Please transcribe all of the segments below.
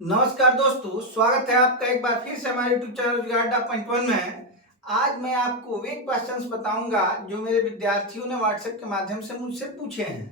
नमस्कार दोस्तों, स्वागत है आपका एक बार फिर से हमारे यूट्यूब चैनल रोजगार डॉट पॉइंट वन में। आज मैं आपको वे क्वेश्चंस बताऊंगा जो मेरे विद्यार्थियों ने व्हाट्सएप के माध्यम से मुझसे पूछे हैं।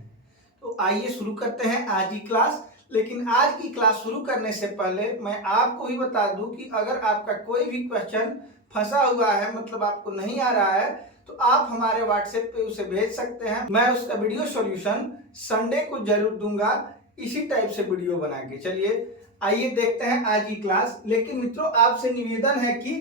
तो आइए शुरू करते हैं आज की क्लास। लेकिन आज की क्लास शुरू करने से पहले मैं आपको ही बता दूं कि अगर आपका कोई भी क्वेश्चन फंसा हुआ है, मतलब आपको नहीं आ रहा है, तो आप हमारे व्हाट्सएप पे उसे भेज सकते हैं। मैं उसका वीडियो सॉल्यूशन संडे को जरूर दूंगा, इसी टाइप से वीडियो बना के। चलिए आइए देखते हैं आज की क्लास। लेकिन मित्रों, आपसे निवेदन है कि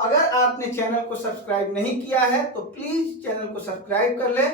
अगर आपने चैनल को सब्सक्राइब नहीं किया है तो प्लीज चैनल को सब्सक्राइब कर ले,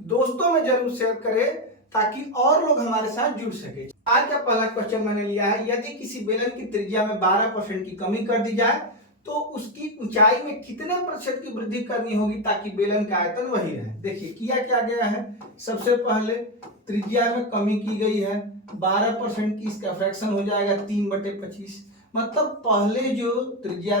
दोस्तों में जरूर शेयर करें ताकि और लोग हमारे साथ जुड़ सके। आज का पहला क्वेश्चन मैंने लिया है, यदि किसी बेलन की त्रिज्या में 12% की कमी कर दी जाए तो उसकी ऊंचाई में कितने प्रतिशत की वृद्धि करनी होगी ताकि बेलन का आयतन वही रहे। देखिए किया क्या गया है, सबसे पहले त्रिज्या में कमी की गई है 12% की, इसका फ्रैक्शन हो जाएगा 3/25। मतलब पहले जो त्रिज्या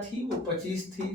थी वो 25 थी,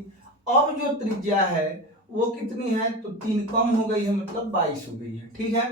अब जो त्रिज्या है वो कितनी है, तो 3 कम हो गई है, मतलब 22 हो गई है। ठीक है,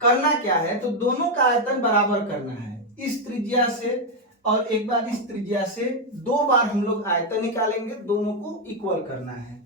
करना क्या है, तो दोनों का आयतन बराबर करना है। इस त्रिज्या से और एक बार इस त्रिज्या से 2 बार हम लोग आयतन निकालेंगे, दोनों को इक्वल करना है।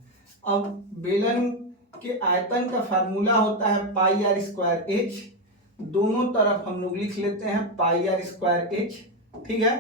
अब बेलन के आयतन का फार्मूला होता है पाई आर स्क्वायर एच, दोनों तरफ हम लोग लिख लेते हैं पाई आर स्क्वायर एच। ठीक है,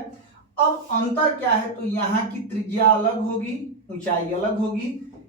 अब अंतर क्या है, तो यहाँ की त्रिज्या अलग होगी, ऊंचाई अलग होगी,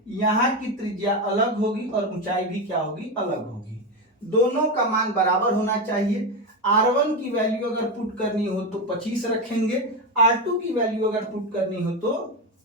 यहाँ की त्रिज्या अलग होगी और ऊंचाई भी क्या होगी, अलग होगी। दोनों का मान बराबर होना चाहिए। R1 की वैल्यू अगर पुट करनी हो तो 25 रखेंगे, R2 की वैल्यू अगर पुट करनी हो तो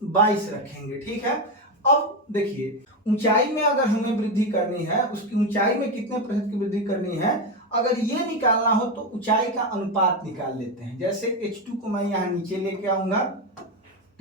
22 रखेंगे। ठीक है, अब देखिए ऊंचाई में अगर हमें वृद्धि करनी है, उसकी ऊंचाई में कितने प्रतिशत की वृद्धि करनी है, अगर ये निकालना हो तो ऊंचाई का अनुपात निकाल लेते हैं। जैसे H2 को मैं यहाँ नीचे लेके आऊंगा,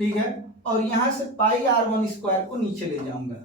ठीक है, और यहां से पाई R1 स्क्वायर को नीचे ले जाऊंगा।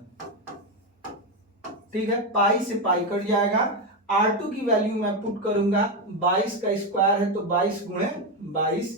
ठीक है, पाई से पाई कट जाएगा, R2 की वैल्यू मैं पुट करूंगा, 22 का स्क्वायर है तो 22 गुणे 22,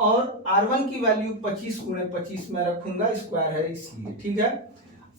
और R1 की वैल्यू 25 गुणे 25 में रखूंगा, स्क्वायर है इसलिए। ठीक है,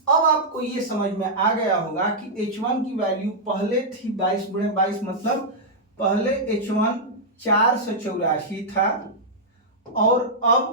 अब आपको ये समझ में आ गया होगा कि H1 की वैल्यू पहले थी 22 गुणे 22, मतलब पहले H1 484 था, और अब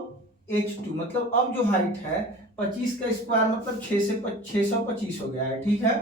H2 मतलब अब जो हाइट है 25 का स्क्वायर मतलब 625 हो गया है। ठीक है,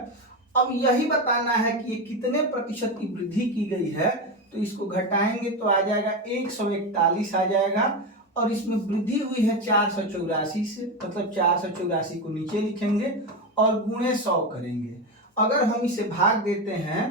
अब यही बताना है कि ये कितने प्रतिशत की वृद्धि की गई है, तो इसको घटाएंगे तो आ जाएगा 141 आ जाएगा, और इसमें वृद्धि हुई है 484 से, मतलब 484 को नीचे लिखेंगे और गुणे 100 करेंगे। अगर हम इसे भाग देते हैं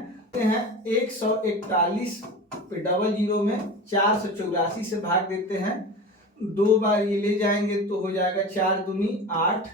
141 पे डबल जीरो में 484 से भाग देते हैं, 2 बार ये ले जाएंगे तो हो जाएगा 4 दूनी 8,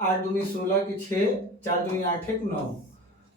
8 दूनी 16 के 6, 4 दूनी 8 1 9,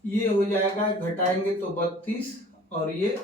ये हो जाएगा, घटाएंगे तो 32, और ये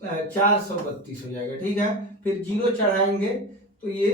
432 हो जाएगा। ठीक है, फिर जीरो चढ़ाएंगे तो ये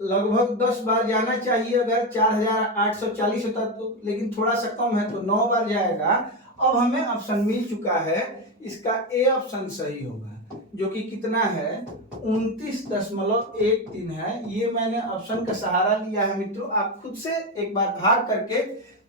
लगभग 10 बार जाना चाहिए, अगर 4840 होता तो, लेकिन थोड़ा सा कम है तो 9 बार जाएगा। अब हमें ऑप्शन मिल चुका है, इसका ए ऑप्शन सही होगा, जो कि कितना है 29.13 है। ये मैंने ऑप्शन का सहारा लिया है मित्रों, आप खुद से एक बार भाग करके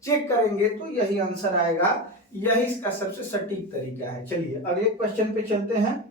चेक करेंगे तो यही आंसर आएगा, यही इसका सबसे सटीक तरीका है। चलिए अगले क्वेश्चन पे चलते हैं।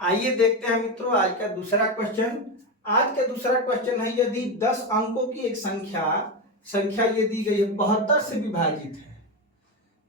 आइए देखते हैं मित्रों आज का दूसरा क्वेश्चन। आज का दूसरा क्वेश्चन है, यदि 10 अंकों की एक संख्या ये दी गई है 72 से विभाजित है,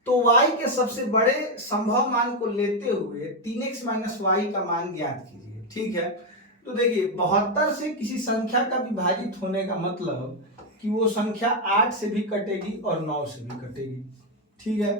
तो y के सबसे बड़े संभव मान को लेते हुए 3x माइनस वाई का मान ज्ञात कीजिए। ठीक है, तो देखिए 72 से किसी संख्या का विभाजित होने का मतलब कि वो संख्या 8 से भी कटेगी और 9 से भी कटेगी। ठीक है,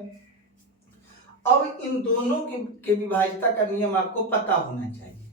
अब इन दोनों के विभाज्यता का नियम आपको पता होना चाहिए।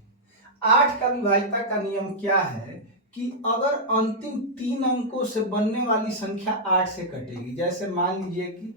8 का विभाज्यता का नियम क्या है कि अगर अंतिम 3 अंकों से बनने वाली संख्या 8 से कटेगी, जैसे मान लीजिए कि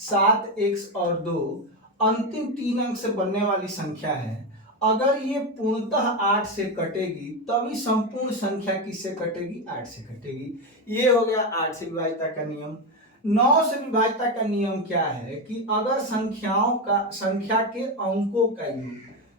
7x और 2 अंतिम 3 अंक से बनने वाली संख्या है, अगर ये पूर्णतः 8 से कटेगी तभी संपूर्ण संख्या किससे कटेगी, 8 से कटेगी। ये हो गया 8 से विभाज्यता का नियम। 9 से विभाज्यता का नियम क्या है कि अगर संख्या के अंकों का योग,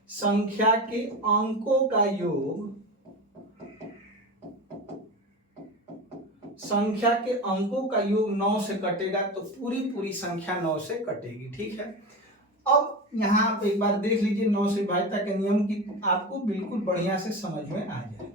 संख्या के अंकों का योग, संख्या के अंकों का योग 9 से कटेगा तो पूरी पूरी संख्या 9 से कटेगी। ठीक है, अब यहाँ आप एक बार देख लीजिए 9 से विभाज्यता के नियम की आपको बिल्कुल बढ़िया से समझ में आ जाए।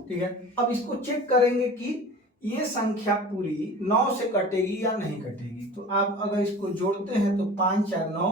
ठीक है, अब इसको चेक करेंगे कि ये संख्या पूरी 9 से कटेगी या नहीं कटेगी। तो आप अगर इसको जोड़ते हैं तो 5 4 9,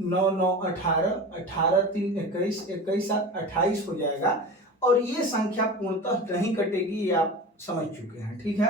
9 9 18, 18 3 21, 21 7 28 हो जाएगा और ये संख्या पूर्णतः नहीं कटेगी, ये आप समझ चुके हैं। ठीक है,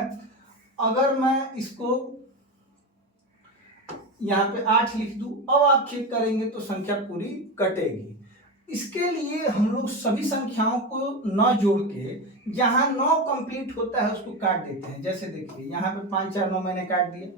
अगर मैं इसको यहाँ पे 8 लिख दूं, अब आप चेक करेंगे तो संख्या पूरी कटेगी। इसके लिए हम लोग सभी संख्याओं को न जोड़ के जहां 9 कंप्लीट होता है उसको काट देते हैं। जैसे देखिए यहाँ पे 5 4 9 मैंने काट दिया,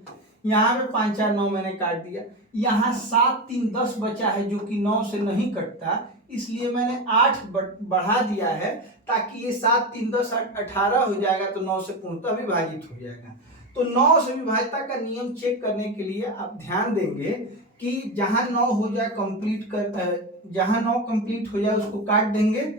यहाँ पे 5 4 9 मैंने काट दिया, यहाँ 7 3 10 बचा है जो कि 9 से नहीं कटता, इसलिए मैंने 8 बढ़ा दिया है ताकि ये 7 3 10 18 हो जाएगा, तो 9 से पूर्णतः विभाजित हो जाएगा। तो 9 से विभाज्यता का नियम चेक करने के लिए आप ध्यान देंगे कि जहां 9 हो जाए कंप्लीट कर, जहां 9 कंप्लीट हो जाए उसको काट देंगे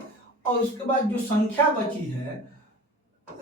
और उसके बाद जो संख्या बची है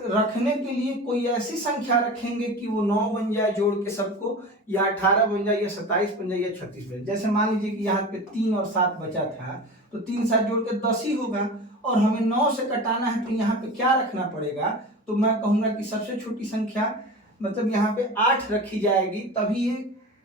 रखने के लिए कोई ऐसी संख्या रखेंगे कि वो 9 बन जाए जोड़ के सबको, या 18 बन जाए, या 27 बन जाए, या 36 बन जाए। जैसे मान लीजिए कि यहाँ पे 3 और 7 बचा था, तो 3 7 जोड़ के 10 ही होगा और हमें 9 से कटाना है, तो यहाँ पे क्या रखना पड़ेगा? तो मैं कहूंगा कि सबसे छोटी संख्या मतलब यहाँ पे 8 रखी जाएगी, तभी ये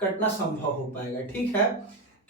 कटना संभव हो पाएगा। ठीक है,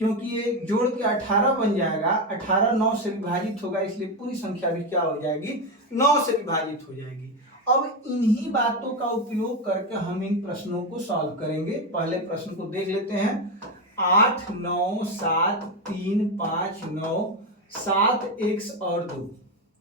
क्योंकि ये जोड़ के 18 बन जाएगा, 18 9 से विभाजित होगा, इसलिए पूरी संख्या भी क्या हो जाएगी? 9 से विभाजित हो जाएगी। अब इन्हीं बातों का उपयोग करके हम इन प्रश्नों को सॉल्व करेंगे। पहले प्रश्न को देख लेते हैं। 8 9 7 3 5 9 7 x और 2।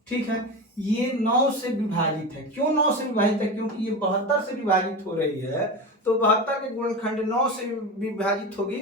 ठीक है, ये 9 से विभाजित है। क्यों 9 से विभाजित है? क्योंकि ये 72 से विभाजित हो रही है, तो 72 के गुणनखंड 9 से विभाजित होगी,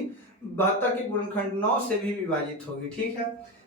72 के गुणनखंड 9 से भी विभाजित होगी। ठीक है,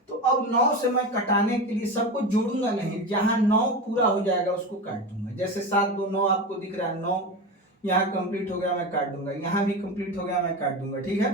तो अब 9 से मैं कटाने के लिए सबको जोड़ूंगा नहीं, जहां 9 पूरा हो जाएगा उसको काट दूंगा। जैसे 7 2 9 आपको दिख रहा है, 9 यहाँ कंप्लीट हो गया, मैं काट दूंगा, यहाँ भी कंप्लीट हो गया, मैं काट दूंगा। ठीक है,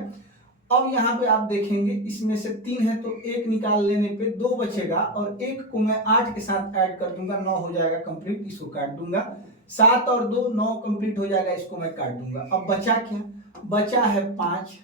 अब यहाँ पे आप देखेंगे इसमें से 3 है तो 1 निकाल लेने पे 2 बचेगा और 1 को मैं 8 के साथ ऐड कर दूंगा, 9 हो जाएगा कंप्लीट, इसको काट दूंगा। 7 और 2 9 कंप्लीट हो जाएगा, इसको मैं काट दूंगा। अब बचा क्या? बचा है 5।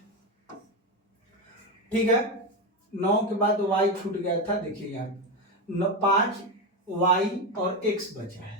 ठीक है, 9 के बाद y छूट गया था, देखिए यहाँ 5 y और x बचा है।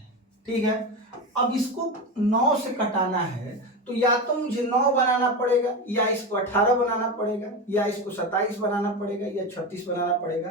ठीक है, अब इसको 9 से कटाना है, तो या तो मुझे 9 बनाना पड़ेगा, या इसको 18 बनाना पड़ेगा, या इसको 27 बनाना पड़ेगा, या 36 बनाना पड़ेगा।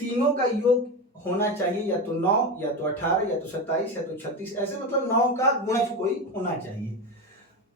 तीनों का योग होना चाहिए, या तो 9, या तो 18, या तो 27, या तो 36, ऐसे मतलब 9 का गुणज कोई होना चाहिए।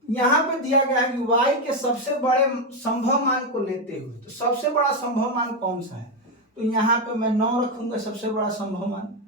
यहाँ पे दिया गया है कि y के सबसे बड़े संभव मान को लेते हुए, तो सबसे बड़ा संभव मान कौन सा है? तो यहाँ पे मैं 9 रखूंगा सबसे बड़ा संभव मान,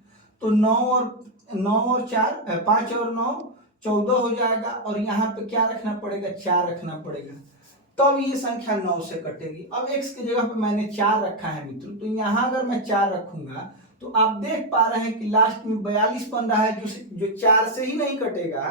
तो 9 और 4 5 और 9 14 हो जाएगा, और यहाँ पे क्या रखना पड़ेगा? 4 रखना पड़ेगा, तब ये संख्या 9 से कटेगी। अब x की जगह पे मैंने 4 रखा है मित्रों, तो यहाँ अगर मैं 4 रखूंगा तो आप देख पा रहे हैं कि लास्ट में 42 बन रहा है, जो 4 से ही नहीं कटेगा,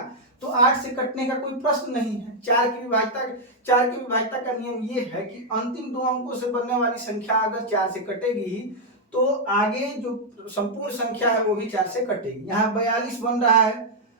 तो 8 से कटने का कोई प्रश्न नहीं है। 4 की विभाज्यता का नियम ये है कि अंतिम 2 अंकों से बनने वाली संख्या अगर 4 से कटेगी तो आगे जो संपूर्ण संख्या है वो भी 4 से कटेगी। यहाँ 42 बन रहा है,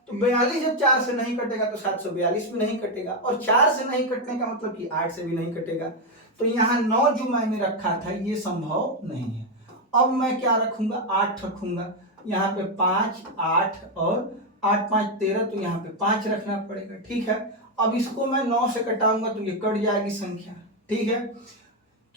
तो 42 जब 4 से नहीं कटेगा तो 742 भी नहीं कटेगा, और 4 से नहीं कटने का मतलब कि 8 से भी नहीं कटेगा। तो यहाँ 9 जो मैंने रखा था ये संभव नहीं है। अब मैं क्या रखूंगा? 8 रखूंगा। यहाँ पे 5 8 और 8 5 13, तो यहाँ पे 5 रखना पड़ेगा। ठीक है, अब इसको मैं 9 से कटाऊंगा तो ये कट जाएगी संख्या। ठीक है,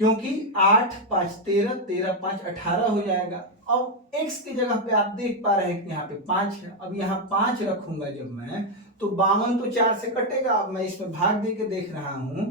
क्योंकि 8 5 13, 13 5 18 हो जाएगा। अब x की जगह पे आप देख पा रहे हैं कि यहाँ पे 5 है, अब यहाँ 5 रखूंगा जब मैं, तो 52 तो 4 से कटेगा। अब मैं इसमें भाग दे के देख रहा हूं,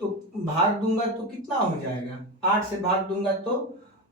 तो भाग दूंगा तो कितना हो जाएगा? 8 से भाग दूंगा तो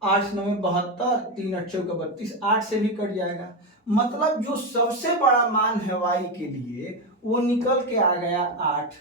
8 9 72, 3 8 चौका 32, 8 से भी कट जाएगा। मतलब जो सबसे बड़ा मान है y के लिए वो निकल के आ गया 8।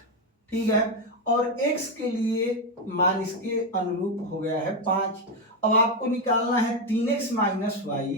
ठीक है, और x के लिए मान इसके अनुरूप हो गया है 5। अब आपको निकालना है 3x minus Y,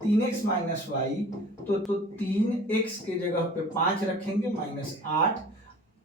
3x minus Y, तो 3x के जगह पे 5 रखेंगे माइनस 8,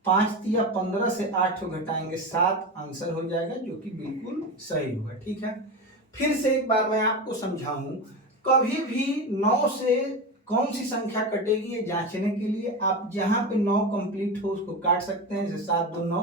5 तिया 15 से 8 को घटाएंगे 7, आंसर हो जाएगा, जो कि बिल्कुल सही होगा। ठीक है, फिर से एक बार मैं आपको समझाऊं, कभी भी 9 से कौन सी संख्या कटेगी ये जांचने के लिए आप जहां पे 9 कंप्लीट हो उसको काट सकते हैं। जैसे 7 2 9,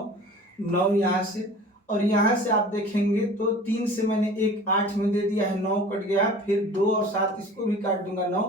9 यहाँ से, और यहाँ से आप देखेंगे तो 3 से मैंने 1 8 में दे दिया है, 9 कट गया, फिर 2 और 7 इसको भी काट दूंगा, 9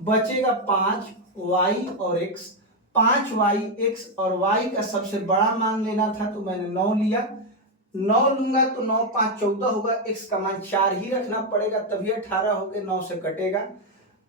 बचेगा 5 y और x। 5 y x और y का सबसे बड़ा मान लेना था तो मैंने 9 लिया, 9 लूंगा तो 9 5 14 होगा, x का मान 4 ही रखना पड़ेगा तभी 18 हो गए, 9 से कटेगा।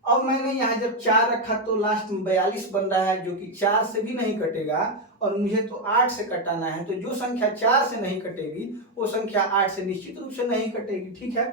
अब मैंने यहाँ जब 4 रखा तो लास्ट में 42 बन रहा है जो कि 4 से भी नहीं कटेगा, और मुझे तो 8 से कटाना है, तो जो संख्या 4 से नहीं कटेगी वो संख्या 8 से निश्चित रूप से नहीं कटेगी। ठीक है,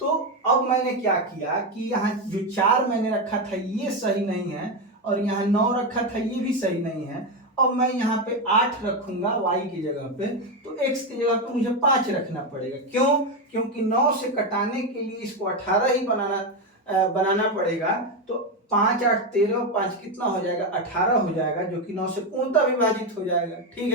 तो अब मैंने क्या किया कि यहाँ जो 4 मैंने रखा था ये सही नहीं है, और यहाँ 9 रखा था ये भी सही नहीं है। अब मैं यहाँ पे 8 रखूंगा y की जगह पे, तो x की जगह पे मुझे 5 रखना पड़ेगा। क्यों? क्योंकि 9 से कटाने के लिए इसको 18 ही बनाना पड़ेगा। तो 5 8 13, 5 कितना हो जाएगा, 18 हो जाएगा, जो कि 9 से पूर्णतः विभाजित हो जाएगा। ठीक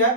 है,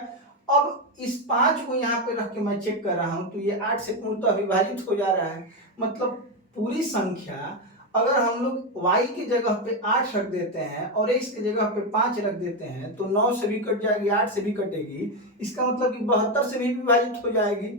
अब इस 5 को यहाँ पे रख के मैं चेक कर रहा हूं तो ये 8 से पूर्णतः विभाजित हो जा रहा है। मतलब पूरी संख्या अगर हम लोग y की जगह पे 8 रख देते हैं और x की जगह पे 5 रख देते हैं तो 9 से भी कट जाएगी, 8 से भी कटेगी, इसका मतलब कि 72 से भी विभाजित हो जाएगी।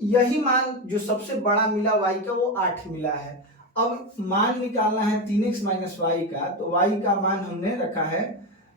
यही मान जो सबसे बड़ा मिला y का वो 8 मिला है। अब मान निकालना है 3x माइनस वाई का, तो y का मान हमने रखा है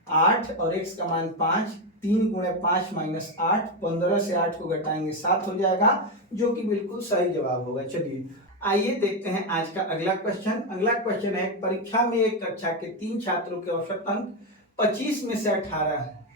8 और x का मान 5, 3 गुणे 5 माइनस 8, 15 से 8 को घटाएंगे 7 हो जाएगा, जो कि बिल्कुल सही जवाब होगा। चलिए आइए देखते हैं आज का अगला क्वेश्चन। अगला क्वेश्चन है, परीक्षा में एक कक्षा के 3 छात्रों के औसत अंक 25 में से 18 है।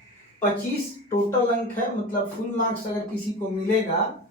25 टोटल अंक है, मतलब फुल मार्क्स अगर किसी को मिलेगा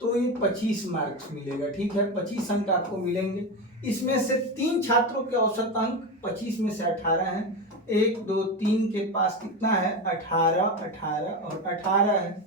तो ये 25 मार्क्स मिलेगा। ठीक है, 25 अंक आपको मिलेंगे। इसमें से 3 छात्रों के औसत अंक 25 में से 18 है। 1 2 3 के पास कितना है, 18 18 और 18 है।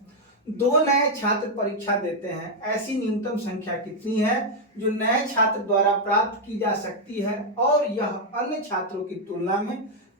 2 नए छात्र परीक्षा देते हैं, ऐसी न्यूनतम संख्या कितनी है जो नए छात्र द्वारा प्राप्त की जा सकती है और यह अन्य छात्रों की तुलना में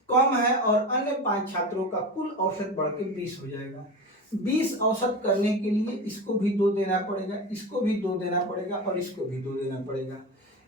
कम है, और अन्य 5 छात्रों का कुल औसत बढ़ के 20 हो जाएगा। 20 औसत करने के लिए इसको भी 2 देना पड़ेगा, इसको भी 2 देना पड़ेगा और इसको भी 2 देना पड़ेगा।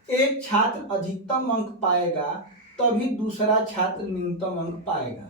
एक छात्र अधिकतम अंक पाएगा तभी दूसरा छात्र न्यूनतम अंक पाएगा।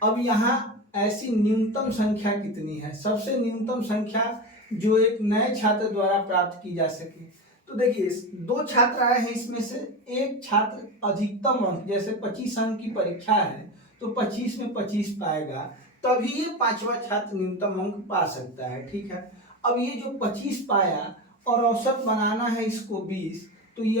अब यहाँ ऐसी न्यूनतम संख्या कितनी है, सबसे न्यूनतम संख्या जो एक नए छात्र द्वारा प्राप्त की जा सके। तो देखिए 2 छात्र आए हैं, इसमें से एक छात्र अधिकतम अंक, जैसे 25 अंक की परीक्षा है तो 25 में 25 पाएगा, तभी ये 5वां छात्र न्यूनतम अंक पा सकता है। ठीक है, अब ये जो 25 पाया और औसत बनाना है इसको 20, तो ये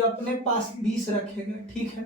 अपने पास 20 रखेगा। ठीक है,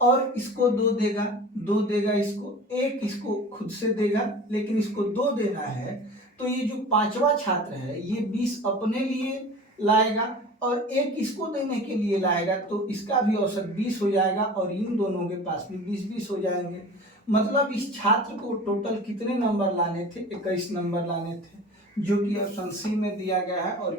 और इसको 2 देगा, 2 देगा इसको, एक इसको खुद से देगा, लेकिन इसको 2 देना है, तो ये जो 5वां छात्र है ये 20 अपने लिए लाएगा और एक इसको देने के लिए लाएगा, तो इसका भी औसत 20 हो जाएगा और इन दोनों के पास भी 20-20 हो जाएंगे। मतलब इस छात्र को टोटल कितने नंबर लाने थे, 21 नंबर लाने थे, जो कि ऑप्शन सी में दिया गया है और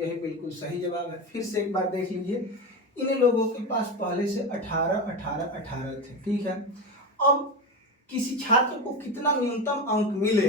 यही बिल्कुल सही जवाब है। फिर से एक बार देख लीजिए, इन लोगों के पास पहले से 18 18 18 थे। ठीक है, अब किसी छात्र को कितना न्यूनतम अंक मिले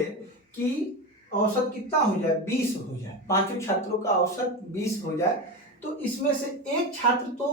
कि औसत कितना हो जाए, 20 हो जाए, 5 छात्रों का औसत 20 हो जाए, तो इसमें से एक छात्र तो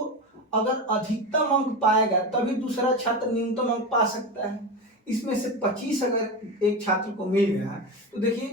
अगर अधिकतम अंक पाएगा तभी दूसरा छात्र न्यूनतम अंक पा सकता है। इसमें से 25 अगर एक छात्र को मिल गया तो देखिए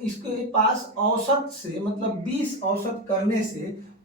इसके पास औसत से, मतलब 20 औसत करने से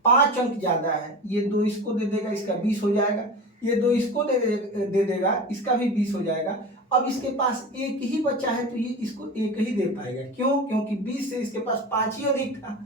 5 अंक ज्यादा है। ये 2 इसको दे देगा, इसका 20 हो जाएगा, ये 2 इसको दे देगा, इसका भी 20 हो जाएगा। अब इसके पास एक ही बच्चा है तो ये इसको एक ही दे पाएगा। क्यों? क्योंकि 20 से इसके पास 5 ही अधिक था।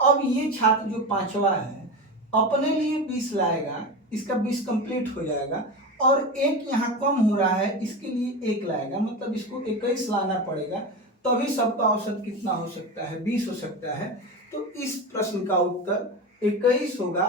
अब ये छात्र जो 5वां है अपने लिए 20 लाएगा, इसका 20 कंप्लीट हो जाएगा, और एक यहाँ कम हो रहा है, इसके लिए 1 लाएगा, मतलब इसको 21 लाना पड़ेगा, तभी सबका औसत कितना हो सकता है, 20 हो सकता है। तो इस प्रश्न का उत्तर 21 होगा।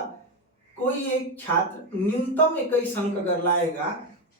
कोई एक छात्र न्यूनतम 21 अंक अगर लाएगा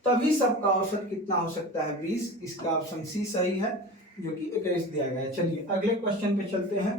तभी सबका औसत कितना हो सकता है, 20। इसका ऑप्शन सी सही है, जो कि 21 दिया गया है। चलिए अगले क्वेश्चन पे चलते हैं।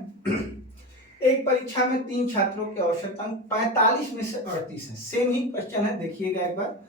एक परीक्षा में 3 छात्रों के औसत अंक 45 में से 38 है। सेम ही क्वेश्चन है, देखिएगा एक बार।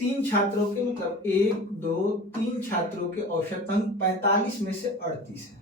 3 छात्रों के, मतलब 1 2 3 छात्रों के औसत अंक 45 में से 38 है।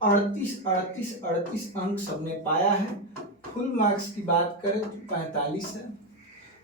38 अंक सबने पाया है। फुल मार्क्स की बात करें तो 45 है।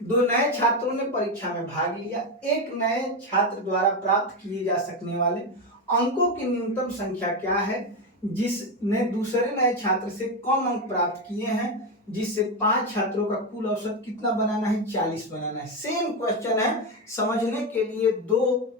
2 नए छात्रों ने परीक्षा में भाग लिया। एक नए छात्र द्वारा प्राप्त किए जा सकने वाले अंकों की न्यूनतम संख्या क्या है, जिसने दूसरे नए छात्र से कम अंक प्राप्त किए हैं, जिससे 5 छात्रों का कुल औसत कितना बनाना है, 40 बनाना है। सेम क्वेश्चन है, समझने के लिए दो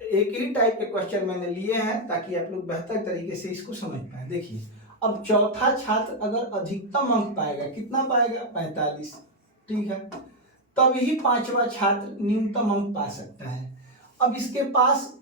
एक ही टाइप के क्वेश्चन मैंने लिए हैं ताकि आप लोग बेहतर तरीके से इसको समझ पाए। देखिए, अब चौथा छात्र अगर अधिकतम अंक पाएगा, कितना पाएगा, 45, ठीक है, तभी पांचवा छात्र न्यूनतम अंक पा सकता है। अब इसके पास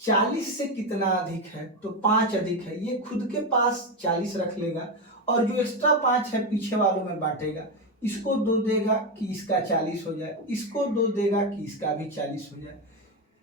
40 से कितना अधिक है, तो 5 अधिक है, ये खुद के पास 40 रख लेगा और जो एक्स्ट्रा 5 है पीछे वालों में बांटेगा। इसको 2 देगा कि इसका 40 हो जाए, इसको 2 देगा कि इसका भी 40 हो जाए।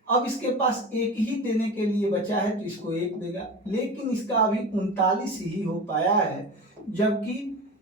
अब इसके पास एक ही देने के लिए बचा है तो इसको 1 देगा, लेकिन इसका अभी 39 ही हो पाया है, जबकि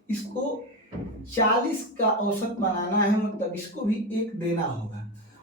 इसको 40 का औसत बनाना है, मतलब इसको भी 1 देना होगा।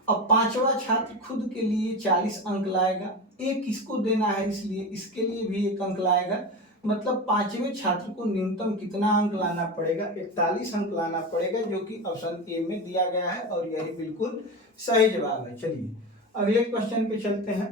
अब पांचवा छात्र खुद के लिए 40 अंक लाएगा, 1 इसको देना है, इसलिए इसके लिए भी 1 अंक लाएगा। मतलब पांचवें छात्र को न्यूनतम कितना अंक लाना पड़ेगा, 41 अंक लाना पड़ेगा, जो कि ऑप्शन ए में दिया गया है और यही बिल्कुल सही जवाब है। चलिए अगले क्वेश्चन पे चलते हैं।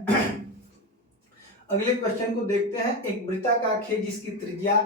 अगले क्वेश्चन को देखते हैं। एक वृत्ताकार खेल जिसकी त्रिज्या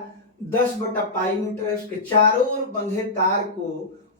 10/π मीटर है, उसके चारों ओर बंधे तार को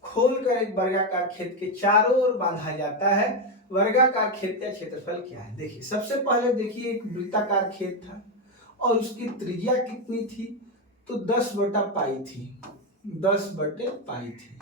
खोलकर एक वर्गाकार खेत के चारों ओर बांधा जाता है। वर्गाकार खेत का क्षेत्रफल क्या है? देखिए, सबसे पहले देखिए एक वृत्ताकार खेत था और उसकी त्रिज्या कितनी थी, तो 10/π थी, 10/π थी।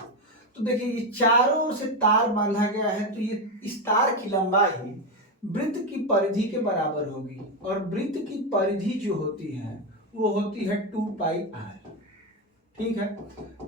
तो देखिए ये चारों ओर से तार बांधा गया है, तो ये इस तार की लंबाई वृत्त की परिधि के बराबर होगी और वृत्त की परिधि जो होती है वो होती है 2πr, ठीक है।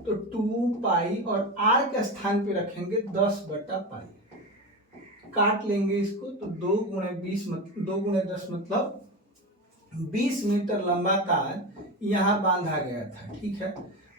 तो 2π और r के स्थान पे रखेंगे 10/π, काट लेंगे इसको, तो 2 × 20 2 × 10 मतलब 20 मीटर लंबा तार यहाँ बांधा गया था, ठीक है।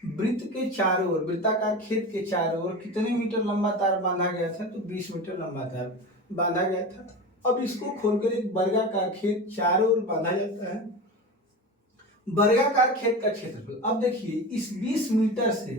वृत्त के चारों ओर, वृत्ताकार खेत के चारों ओर कितने मीटर लंबा तार बांधा गया था, तो 20 मीटर लंबा तार बांधा गया था। अब इसको खोलकर एक वर्गाकार खेत चारों ओर बांधा जाता है। वर्गाकार खेत का क्षेत्रफल, अब देखिए इस 20 मीटर से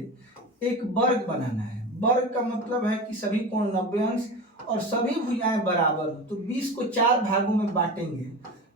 एक वर्ग बनाना है। वर्ग का मतलब है कि सभी कोण 90 अंश और सभी भुजाएं बराबर हो। तो 20 को 4 भागों में बांटेंगे,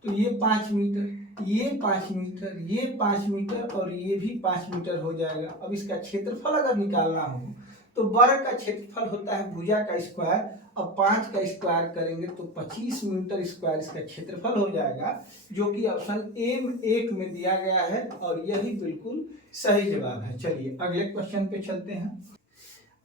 तो ये 5 मीटर, ये 5 मीटर, ये 5 मीटर और ये भी 5 मीटर हो जाएगा। अब इसका क्षेत्रफल अगर निकालना हो तो वर्ग का क्षेत्रफल होता है भुजा का स्क्वायर। अब 5 का स्क्वायर करेंगे तो 25 मीटर स्क्वायर इसका क्षेत्रफल हो जाएगा, जो कि ऑप्शन ए 1 में दिया गया है और यही बिल्कुल सही जवाब है। चलिए अगले क्वेश्चन पे चलते हैं।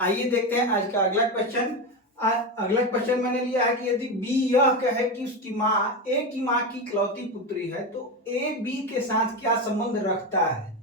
आइए देखते हैं आज का अगला क्वेश्चन। अगला क्वेश्चन मैंने लिया है कि यदि बी यह कहे कि उसकी माँ ए की माँ की इकलौती पुत्री है, तो ए बी के साथ क्या संबंध रखता है?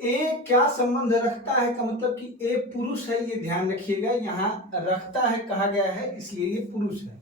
ए क्या संबंध रखता है का मतलब कि ए पुरुष है, ये ध्यान रखिएगा, यहाँ रखता है कहा गया है इसलिए ये पुरुष है।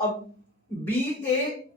अब बी ए,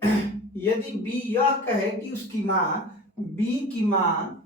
यदि बी यह कहे कि उसकी माँ बी की माँ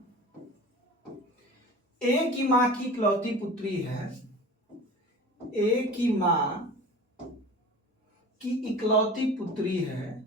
ए की माँ की इकलौती पुत्री है, ए की माँ की इकलौती पुत्री है,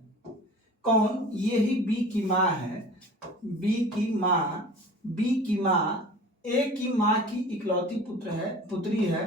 कौन? यही बी की माँ है। बी की माँ, बी की माँ ए की माँ की इकलौती पुत्री है।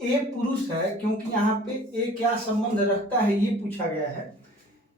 ए पुरुष है क्योंकि यहाँ पे ए क्या संबंध रखता है ये पूछा गया है।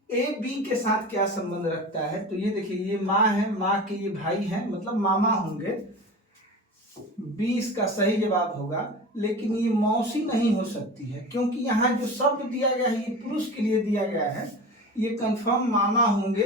ए बी के साथ क्या संबंध रखता है, तो ये देखिए ये माँ है, माँ के ये भाई हैं, मतलब मामा होंगे। बी इसका सही जवाब होगा, लेकिन ये मौसी नहीं हो सकती है क्योंकि यहाँ जो शब्द दिया गया है ये पुरुष के लिए दिया गया है, ये कंफर्म मामा होंगे।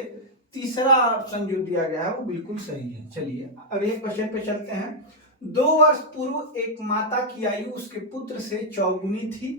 तीसरा ऑप्शन जो दिया गया है वो बिल्कुल सही है। चलिए अगले क्वेश्चन पे चलते हैं। 2 वर्ष पूर्व एक माता की आयु उसके पुत्र से चौगुनी थी,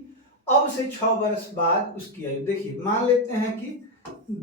अब से 6 वर्ष बाद उसकी आयु, देखिए मान लेते हैं कि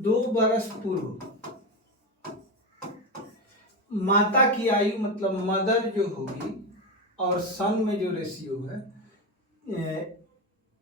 2 वर्ष पूर्व माता की आयु मतलब मदर जो होगी और सन में जो रेशियो है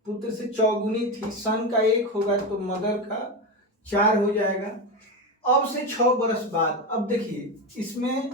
पुत्र से चौगुनी थी, सन का 1 होगा तो मदर का 4 हो जाएगा। अब से 6 वर्ष बाद, अब देखिए इसमें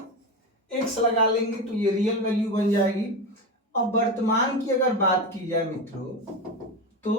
x लगा लेंगे तो ये रियल वैल्यू बन जाएगी। अब वर्तमान की अगर बात की जाए मित्रों, तो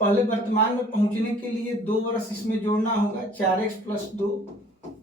पहले वर्तमान में पहुंचने के लिए 2 वर्ष इसमें जोड़ना होगा, 4x + 2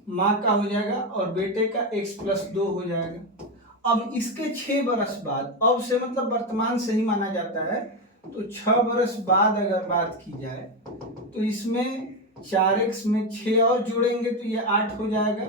माँ का हो जाएगा और बेटे का x + 2 हो जाएगा। अब इसके 6 वर्ष बाद, अब से मतलब वर्तमान से ही माना जाता है, तो 6 वर्ष बाद अगर बात की जाए तो इसमें 4x में 6 और जोड़ेंगे तो ये 8 हो जाएगा,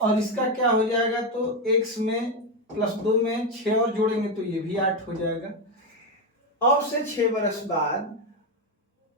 और इसका क्या हो जाएगा, तो x में +2 में 6 और जोड़ेंगे तो ये भी 8 हो जाएगा। अब से 6 बरस बाद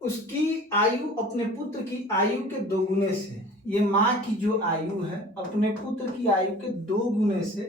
उसकी आयु अपने पुत्र की आयु के 2 गुने से, ये माँ की जो आयु है अपने पुत्र की आयु के 2 गुने से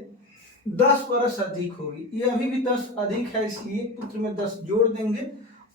10 वर्ष अधिक होगी। ये अभी भी 10 अधिक है, इसलिए पुत्र में 10 जोड़ देंगे।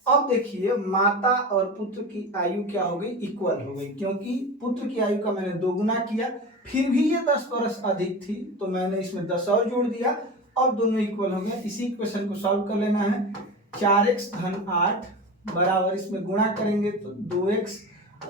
अब देखिए माता और पुत्र की आयु क्या हो गई, इक्वल हो गई, क्योंकि पुत्र की आयु का मैंने 2 गुना किया, फिर भी ये 10 वर्ष अधिक थी तो मैंने इसमें 10 और जोड़ दिया, अब दोनों इक्वल हो गए। इसी इक्वेशन को सॉल्व कर लेना है। 4x धन 8 बराबर, इसमें गुणा करेंगे तो 2x,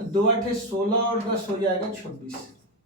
2 8 16 और 10 हो जाएगा 26।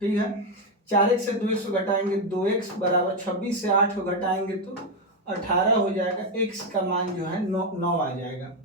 ठीक है, 4x से 2x को घटाएंगे 2x बराबर 26 से 8 को घटाएंगे तो 18 हो जाएगा। x का मान जो है 9 आ जाएगा।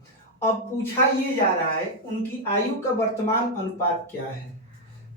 अब पूछा ये जा रहा है उनकी आयु का वर्तमान अनुपात क्या है,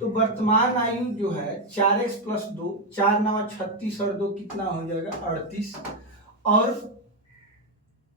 तो वर्तमान आयु जो है 4x + 2, 4 9 36 और 2 कितना हो जाएगा 38, और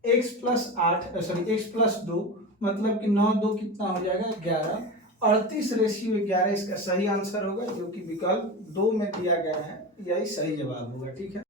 x + 8 सॉरी x + 2 मतलब कि 9 2 कितना हो जाएगा 11, 38:11 इसका सही आंसर होगा, जो कि विकल्प 2 में दिया गया है, यही सही जवाब होगा। ठीक है,